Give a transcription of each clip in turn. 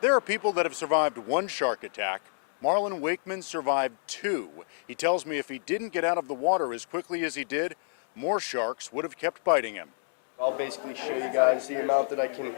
There are people that have survived one shark attack. Marlin Wakeman survived 2. He tells me if he didn't get out of the water as quickly as he did, more sharks would have kept biting him. I'll basically show you guys the amount that I can.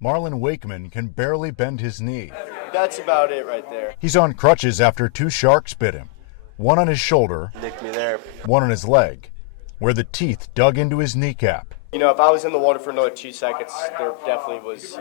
Marlin Wakeman can barely bend his knee. That's about it right there. He's on crutches after 2 sharks bit him. One on his shoulder, Nicked me there. one on his leg, where the teeth dug into his kneecap. You know, if I was in the water for another 2 seconds, there definitely was,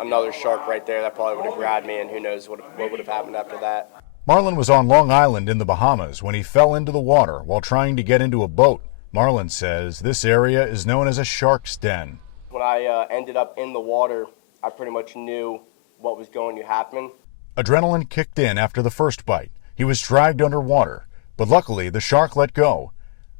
another shark right there that probably would have grabbed me, and who knows what would have happened after that. Marlin was on Long Island in the Bahamas when he fell into the water while trying to get into a boat. Marlin says this area is known as a shark's den. When I ended up in the water, I pretty much knew what was going to happen. Adrenaline kicked in after the first bite. He was dragged underwater, but luckily the shark let go.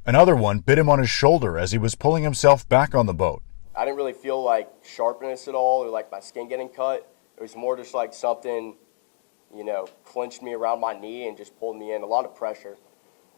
Another one bit him on his shoulder as he was pulling himself back on the boat. I didn't really feel like sharpness at all or like my skin getting cut. It was more just like something, clinched me around my knee and just pulled me in. A lot of pressure,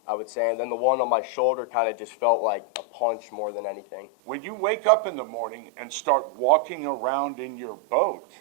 I would say. And then the one on my shoulder kind of just felt like a punch more than anything. When you wake up in the morning and start walking around in your boat,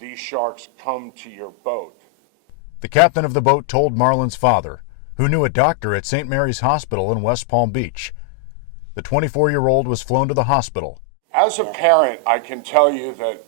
these sharks come to your boat. The captain of the boat told Marlin's father, who knew a doctor at St. Mary's Hospital in West Palm Beach. The 24-year-old was flown to the hospital. As a parent, I can tell you that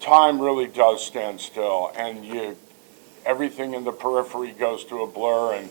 time really does stand still, and everything in the periphery goes to a blur, and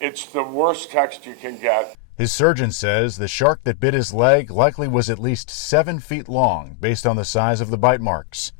it's the worst text you can get. His surgeon says the shark that bit his leg likely was at least 7 feet long based on the size of the bite marks.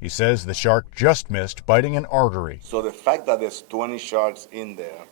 He says the shark just missed biting an artery. So the fact that there's 20 sharks in there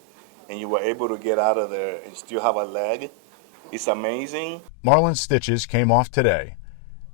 and you were able to get out of there and still have a leg, it's amazing. Marlin's stitches came off today,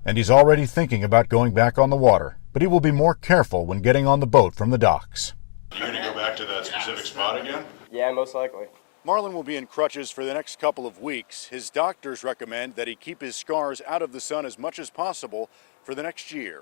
and he's already thinking about going back on the water, but he will be more careful when getting on the boat from the docks. You're going to go back to that specific spot again? Yeah, most likely. Marlin will be in crutches for the next couple of weeks. His doctors recommend that he keep his scars out of the sun as much as possible for the next year.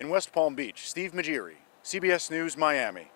In West Palm Beach, Steve Magiri, CBS News, Miami.